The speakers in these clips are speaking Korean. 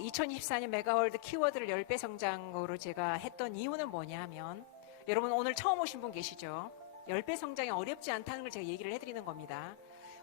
2024년 메가월드 키워드를 10배 성장으로 제가 했던 이유는 뭐냐 하면, 여러분 오늘 처음 오신 분 계시죠? 10배 성장이 어렵지 않다는 걸 제가 얘기를 해드리는 겁니다.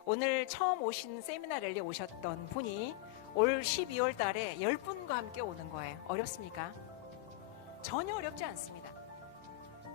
오늘 처음 오신 세미나 랠리에 오셨던 분이 올 12월 달에 10분과 함께 오는 거예요. 어렵습니까? 전혀 어렵지 않습니다.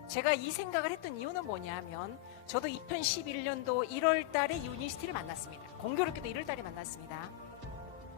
제가 이 생각을 했던 이유는 뭐냐 하면, 저도 2011년도 1월 달에 유니스티를 만났습니다. 공교롭게도 1월 달에 만났습니다.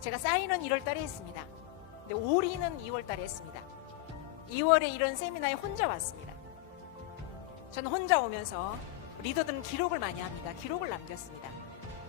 제가 사인은 1월 달에 했습니다. 근데 올인은 2월 달에 했습니다. 2월에 이런 세미나에 혼자 왔습니다. 저는 혼자 오면서 리더들은 기록을 많이 합니다. 기록을 남겼습니다.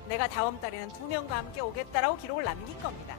내가 다음 달에는 2명과 함께 오겠다라고 기록을 남긴 겁니다.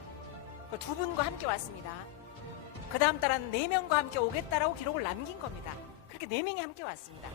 2분과 함께 왔습니다. 그 다음 달에는 4명과 함께 오겠다라고 기록을 남긴 겁니다. 그렇게 4명이 함께 왔습니다.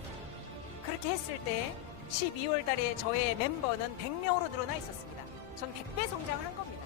그렇게 했을 때 12월 달에 저의 멤버는 100명으로 늘어나 있었습니다. 전 100배 성장을 한 겁니다.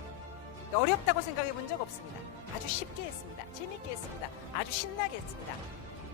어렵다고 생각해 본 적 없습니다. 아주 쉽게 했습니다. 재밌게 했습니다. 아주 신나게 했습니다.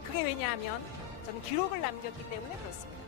그게 왜냐하면 저는 기록을 남겼기 때문에 그렇습니다.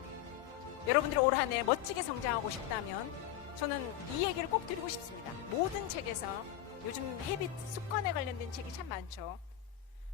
여러분들이 올 한 해 멋지게 성장하고 싶다면 저는 이 얘기를 꼭 드리고 싶습니다. 모든 책에서 요즘 헤빗 습관에 관련된 책이 참 많죠.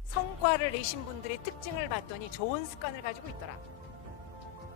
성과를 내신 분들의 특징을 봤더니 좋은 습관을 가지고 있더라.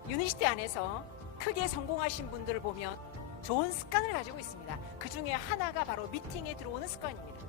유니시티 안에서 크게 성공하신 분들을 보면 좋은 습관을 가지고 있습니다. 그 중에 하나가 바로 미팅에 들어오는 습관입니다.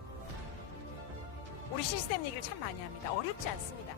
우리 시스템 얘기를 참 많이 합니다. 어렵지 않습니다.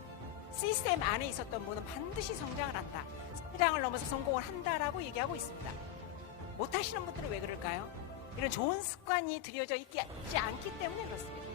시스템 안에 있었던 분은 반드시 성장을 한다. 성장을 넘어서 성공을 한다라고 얘기하고 있습니다. 못하시는 분들은 왜 그럴까요? 이런 좋은 습관이 들여져 있지 않기 때문에 그렇습니다.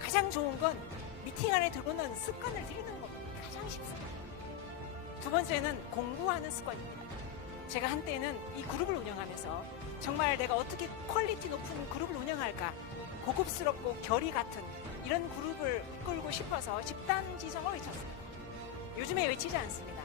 가장 좋은 건 미팅 안에 들어오는 습관을 들이는 겁니다. 가장 쉽습니다. 두 번째는 공부하는 습관입니다. 제가 한때는 이 그룹을 운영하면서 정말 내가 어떻게 퀄리티 높은 그룹을 운영할까, 고급스럽고 결이 같은 이런 그룹을 끌고 싶어서 집단지성을 외쳤습니다. 요즘에 외치지 않습니다.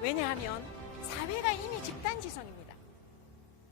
왜냐하면 사회가 이미 집단지성입니다.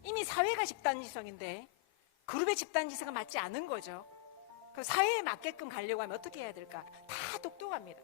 이미 사회가 집단지성인데 그룹의 집단지성과 맞지 않은 거죠. 그 사회에 맞게끔 가려고 하면 어떻게 해야 될까? 다 똑똑합니다.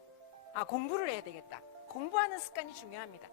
공부를 해야 되겠다. 공부하는 습관이 중요합니다.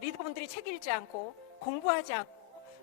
리더분들이 책 읽지 않고 공부하지 않고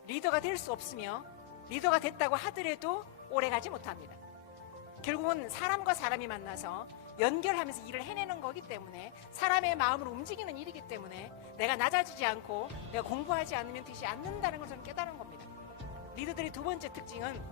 리더가 될 수 없으며, 리더가 됐다고 하더라도 오래가지 못합니다. 결국은 사람과 사람이 만나서 연결하면서 일을 해내는 거기 때문에, 사람의 마음을 움직이는 일이기 때문에 내가 낮아지지 않고 내가 공부하지 않으면 되지 않는다는 걸 저는 깨달은 겁니다. 리더들의 두 번째 특징은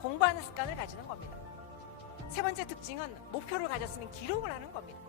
공부하는 습관을 가지는 겁니다. 세 번째 특징은 목표를 가졌으면 기록을 하는 겁니다.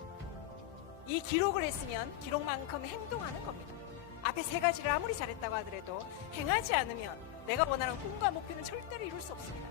이 기록을 했으면 기록만큼 행동하는 겁니다. 앞에 세 가지를 아무리 잘했다고 하더라도 행하지 않으면 내가 원하는 꿈과 목표는 절대로 이룰 수 없습니다.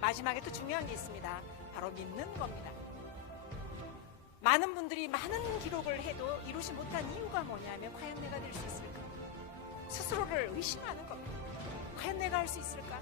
마지막에 또 중요한 게 있습니다. 바로 믿는 겁니다. 많은 분들이 많은 기록을 해도 이루지 못한 이유가 뭐냐면, 과연 내가 될 수 있을까? 스스로를 의심하는 겁니다. 과연 내가 할 수 있을까?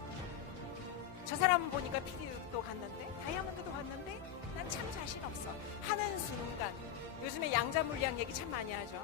저 사람 보니까 PD도 갔는데, 다이아몬드도 갔는데 난 참 자신 없어 하는 순간, 요즘에 양자 물리학 얘기 참 많이 하죠.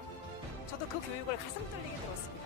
저도 그 교육을 가슴 떨리게 들었습니다.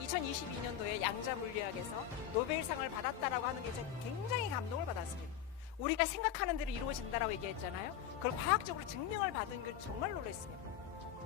2022년도에 양자 물리학에서 노벨상을 받았다라고 하는 게 제가 굉장히 감동을 받았습니다. 우리가 생각하는 대로 이루어진다라고 얘기했잖아요. 그걸 과학적으로 증명을 받은 걸 정말 놀랐습니다.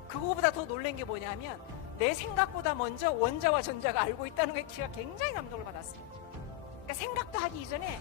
그거보다 더 놀란 게 뭐냐면, 내 생각보다 먼저 원자와 전자가 알고 있다는 게 제가 굉장히 감동을 받았습니다. 그러니까 생각도 하기 이전에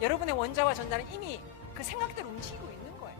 여러분의 원자와 전자는 이미 그 생각대로 움직이고 있는 거예요.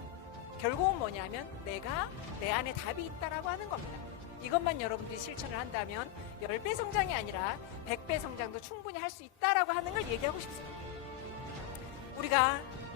결국은 뭐냐면 내가 내 안에 답이 있다라고 하는 겁니다. 이것만 여러분들이 실천을 한다면 10배 성장이 아니라 100배 성장도 충분히 할 수 있다라고 하는 걸 얘기하고 싶습니다.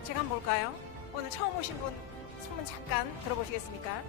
제가 한번 볼까요? 오늘 처음 오신 분 소문 잠깐 들어보시겠습니까?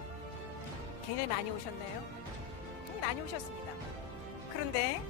굉장히 많이 오셨네요. 많이 오셨습니다. 그런데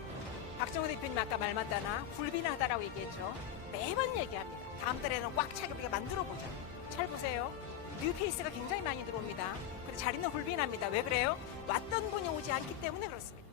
박정호 대표님 아까 말 맞다나 불비나하다라고 얘기했죠. 매번 얘기합니다. 다음 달에는 꽉 차게 우리가 만들어보자. 잘 보세요. 뉴페이스가 굉장히 많이 들어옵니다. 근데 자리는 불비납니다. 왜 그래요? 왔던 분이 오지 않기 때문에 그렇습니다.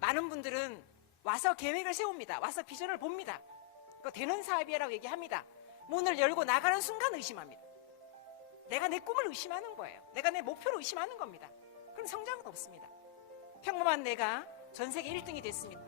많은 분들은 와서 계획을 세웁니다. 와서 비전을 봅니다. 그거 되는 사업이라고 얘기합니다. 문을 열고 나가는 순간 의심합니다. 내가 내 꿈을 의심하는 거예요. 내가 내 목표를 의심하는 겁니다. 그럼 성장은 없습니다. 평범한 내가 전 세계 1등이 됐습니다.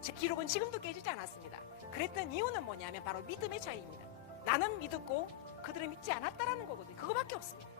제 기록은 지금도 깨지지 않았습니다. 그랬던 이유는 뭐냐면 바로 믿음의 차이입니다. 나는 믿었고 그들은 믿지 않았다라는 거거든요. 그거밖에 없습니다.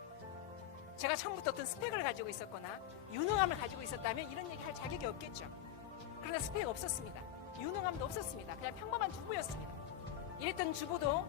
제가 처음부터 어떤 스펙을 가지고 있었거나 유능함을 가지고 있었다면 이런 얘기 할 자격이 없겠죠. 그러나 스펙 없었습니다. 유능함도 없었습니다. 그냥 평범한 주부였습니다. 이랬던 주부도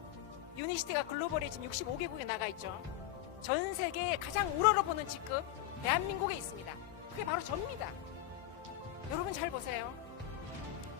유니시티가 글로벌에 지금 65개국에 나가 있죠. 전 세계에 가장 우러러보는 직급 대한민국에 있습니다. 그게 바로 접니다. 여러분 잘 보세요.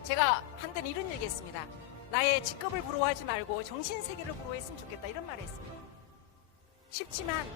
제가 한때는 이런 얘기했습니다. 나의 직급을 부러워하지 말고 정신세계를 부러워했으면 좋겠다, 이런 말을 했습니다. 쉽지만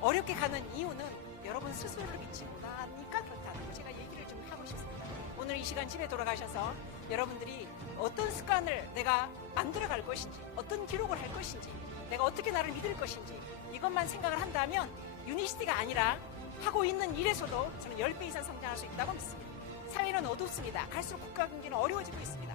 어렵게 가는 이유는 여러분 스스로를 믿지 못하니까 그렇다는 거, 제가 얘기를 좀 하고 싶습니다. 오늘 이 시간 집에 돌아가셔서 여러분들이 어떤 습관을 내가 만들어 갈 것인지, 어떤 기록을 할 것인지, 내가 어떻게 나를 믿을 것인지, 이것만 생각을 한다면 유니시티가 아니라 하고 있는 일에서도 저는 10배 이상 성장할 수 있다고 믿습니다. 사회는 어둡습니다. 갈수록 국가 경제는 어려워지고 있습니다.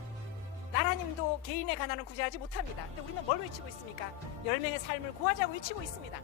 나라님도 개인의 가난을 구제하지 못합니다. 근데 우리는 뭘 외치고 있습니까? 10명의 삶을 구하자고 외치고 있습니다.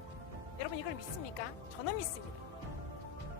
여러분 이걸 믿습니까? 저는 믿습니다.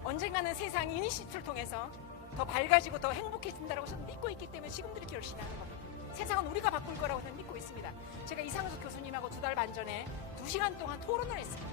언젠가는 세상이 유니시티를 통해서 더 밝아지고 더 행복해진다고 저는 믿고 있기 때문에 지금도 이렇게 열심히 하는 겁니다. 세상은 우리가 바꿀 거라고 저는 믿고 있습니다. 제가 이상숙 교수님하고 2달 반 전에 2시간 동안 토론을 했습니다.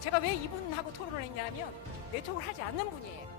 제가 왜 이분하고 토론을 했냐면 네트워크를 하지 않는 분이에요.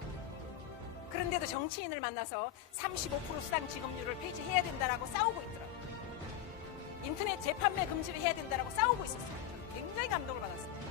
그런데도 정치인을 만나서 35% 수당 지급률을 폐지해야 된다라고 싸우고 있더라고요. 인터넷 재판매 금지를 해야 된다라고 싸우고 있었어요. 굉장히 감동을 받았습니다.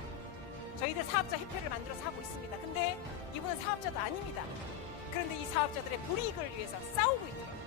저희들 사업자 협회를 만들어서 하고 있습니다. 근데 이분은 사업자도 아닙니다. 그런데 이 사업자들의 불이익을 위해서 싸우고 있더라고요.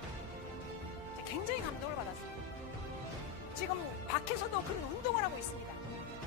굉장히 감동을 받았습니다. 지금 밖에서도 그런 운동을 하고 있습니다.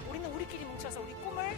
우리는 우리끼리 뭉쳐서 우리 꿈을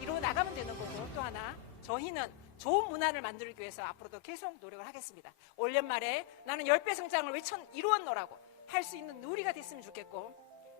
이루어 나가면 되는 거고, 또 하나 저희는 좋은 문화를 만들기 위해서 앞으로도 계속 노력을 하겠습니다. 올 연말에 나는 10배 성장을 이루었노라고 할 수 있는 우리가 됐으면 좋겠고,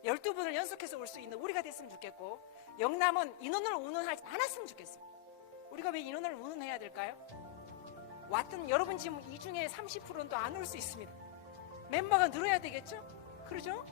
12분을 연속해서 올 수 있는 우리가 됐으면 좋겠고, 영남은 인원을 운운하지 않았으면 좋겠습니다. 우리가 왜 인원을 운운해야 될까요? 왔던 여러분 지금 이 중에 30%는 또 안 올 수 있습니다. 멤버가 늘어야 되겠죠? 그러죠?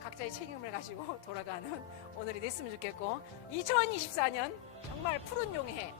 각자의 책임을 가지고 돌아가는 오늘이 됐으면 좋겠고, 2024년 정말 푸른 용해,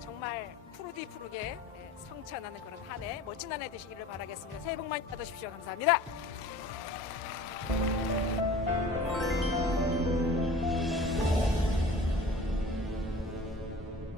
정말 푸르디 푸르게 성찬하는 그런 한 해, 멋진 한 해 되시기를 바라겠습니다. 새해 복 많이 받으십시오. 감사합니다.